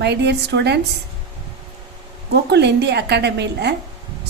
My dear students, Gokul Hindi Academy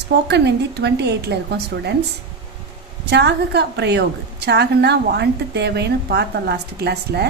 Spoken Hindi 28 இருக்கும் students. Sahoo கா பிரயோக், சாகுனா want தேவைன்னு பார்த்தோம் லாஸ்ட் கிளாஸில்.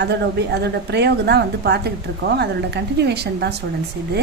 அதோட பிரயோக் தான் வந்து பார்த்துக்கிட்டு இருக்கோம். அதோட கண்டினியூவேஷன் தான் ஸ்டூடெண்ட்ஸ் இது.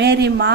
மேரிமா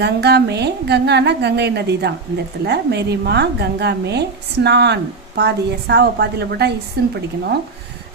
கங்கா மே, கங்கானா கங்கை நதி தான் இந்த இடத்துல. மேரிமா கங்கா மே ஸ்நான், பாதியை சாவை பாதியில் போட்டால் இஸ்ன்னு படிக்கணும்.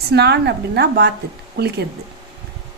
ஸ்நான் அப்படின்னா பாத்து, குளிக்கிறது.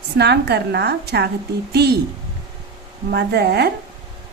ஸ்நான் கர்னா சாகத்தி தீ. மதர்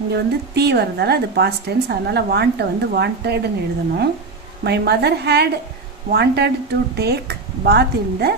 இங்கே வந்து தீ வரதால அது பாஸ்ட் டென்ஸ், அதனால் வாண்ட்டை வந்து வாண்டட்னு எழுதணும். My mother had wanted to take bath in the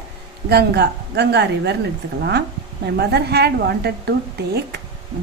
Ganga, Ganga ரிவர்னு எடுத்துக்கலாம். My mother had wanted to take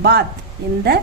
bath in the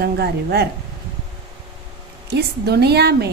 Ganga river. இஸ் துனியா மே,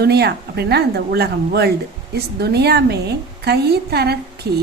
துனியா அப்படின்னா இந்த உலகம், வேர்ல்டு. இஸ் துனியா மே கை தரக்கி,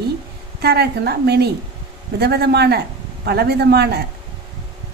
தரக்குனா மெனி, விதவிதமான பலவிதமான,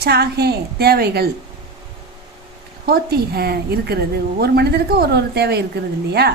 சாகே தேவைகள், ஹோத்தி ஹே இருக்கிறது. ஒவ்வொரு மனிதருக்கு ஒரு ஒரு தேவை இருக்கிறது இல்லையா.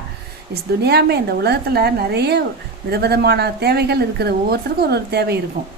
இஸ் துனியாமே இந்த உலகத்தில் நிறைய விதவிதமான தேவைகள் இருக்கிறது. ஒவ்வொருத்தருக்கும் ஒரு ஒரு தேவை இருக்கும்.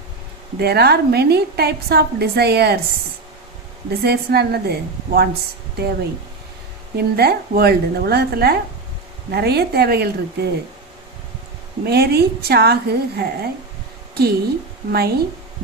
There are many types of desires. டிசையர்ஸ்னா என்னது? வாண்ட்ஸ், தேவை. இந்த வேர்ல்டு, இந்த உலகத்தில் நிறைய தேவைகள் இருக்கு. மேரி Sahoo high Ki my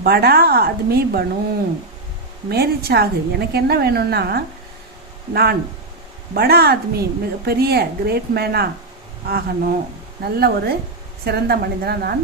Bada Aadmi Banu. மேரி சாகு, எனக்கு என்ன வேணும்னா நான் படா ஆத்மி, மிகப்பெரிய கிரேட் மேனா ஆகணும், நல்ல ஒரு சிறந்த மனிதனாக நான்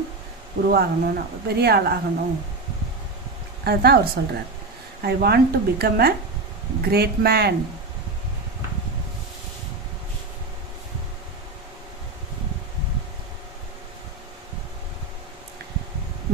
உருவாகணும், நான் பெரிய ஆள் ஆகணும். அதுதான் அவர் சொல்கிறார். I want to become a great man.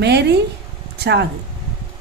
मेरी चाह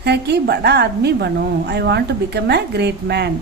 है कि बड़ा आदमी बनूं. I want to become a great man.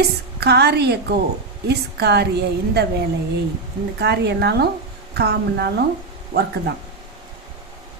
इस कार्य को, इस कार्य இந்த வேலையை, இந்த காரியனாலும் காம்னாலும் ஒர்க் தான்.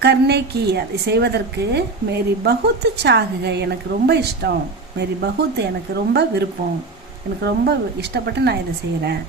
கர்னே கி, அதை செய்வதற்கு மேரி பகுத் சாகுக, எனக்கு ரொம்ப இஷ்டம். மேரி பகுத், எனக்கு ரொம்ப விருப்பம், எனக்கு ரொம்ப இஷ்டப்பட்டு நான் இதை செய்கிறேன்.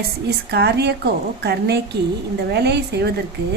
எஸ் இஸ் காரியக்கோ கர்னே கி, இந்த வேலையை செய்வதற்கு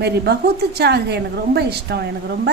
மேரி பகுத் சாக, எனக்கு ரொம்ப இஷ்டம், எனக்கு ரொம்ப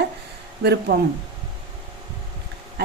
விருப்பம்.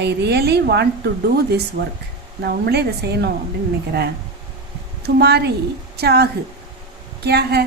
I really want to do this work, நான் உண்மையிலே இதை செய்யணும் அப்படின்னு நினைக்கிறேன். துமாரி சாகு கியா ஹை,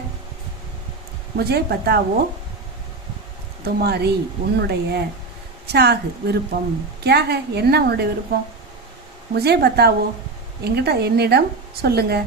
முஜே பத்தாவோ. துமாரி உன்னுடைய, சாகு விருப்பம், கியா ஹை என்ன உன்னுடைய விருப்பம். முஜே பத்தாவோ என்கிட்ட, என்னிடம் சொல்லுங்க.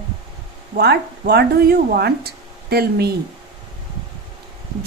What do you want, tell me.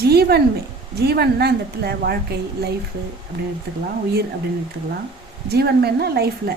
ஜீவன் மே, ஜீவன்னா இந்த இடத்துல வாழ்க்கை, லைஃபு அப்படின்னு எடுத்துக்கலாம், உயிர் அப்படின்னு எடுத்துக்கலாம். ஜீவன் மேன்னா லைஃப்பில்.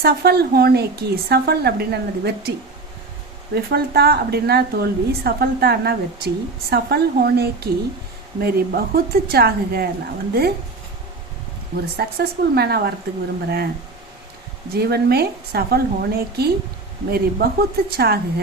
சஃபல் ஹோனேக்கி, சஃபல் அப்படின்னா என்னது? வெற்றி. விஃபல்தா அப்படின்னா தோல்வி, சஃபல்தான்னா வெற்றி. சஃபல் ஹோனேக்கி மேரி பகுத் சாகுக, நான் வந்து ஒரு சக்ஸஸ்ஃபுல் மேனாக வரத்துக்கு விரும்புகிறேன். ஜீவன் மே சஃபல் ஹோனேக்கி மேரி பகுத் சாகுக.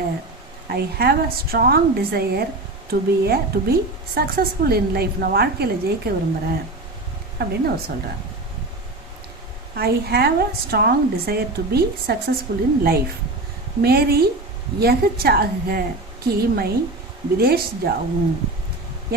I have a strong desire to be successful in life, நான் வாழ்க்கையில் ஜெயிக்க விரும்புகிறேன் அப்படின்னு அவர் சொல்கிறார். I have a strong desire to be successful in life. மேரி யஹ் சாகுக கி மை விதேஷ் ஜாவும்,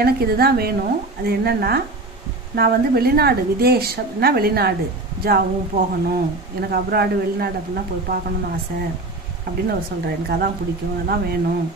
எனக்கு இதுதான் வேணும். அது என்னன்னா, நான் வந்து வெளிநாடு, விதேஷ் அப்படின்னா வெளிநாடு, ஜாவும் போகணும், எனக்கு அப்ராடு வெளிநாடு அப்படின்னா போய் பார்க்கணுன்னு ஆசை அப்படின்னு அவர் சொல்கிறார். எனக்கு அதான் பிடிக்கும், அதான் வேணும்.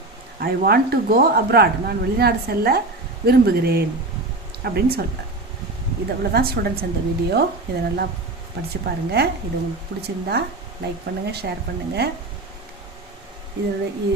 I want to go abroad, நான் வெளிநாடு செல்ல விரும்புகிறேன் அப்படின்னு சொல்கிறார். இது அவ்வளோதான் ஸ்டூடெண்ட்ஸ் இந்த வீடியோ. இதை நல்லா படித்து பாருங்கள். இது உங்களுக்கு பிடிச்சிருந்தா லைக் பண்ணுங்கள், ஷேர் பண்ணுங்கள்.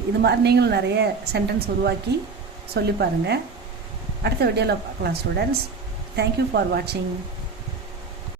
இது மாதிரி நீங்களும் நிறைய சென்டென்ஸ் உருவாக்கி சொல்லி பாருங்கள். அடுத்த வீடியோவில் பார்க்கலாம் ஸ்டூடெண்ட்ஸ். தேங்க்யூ ஃபார் வாட்சிங்.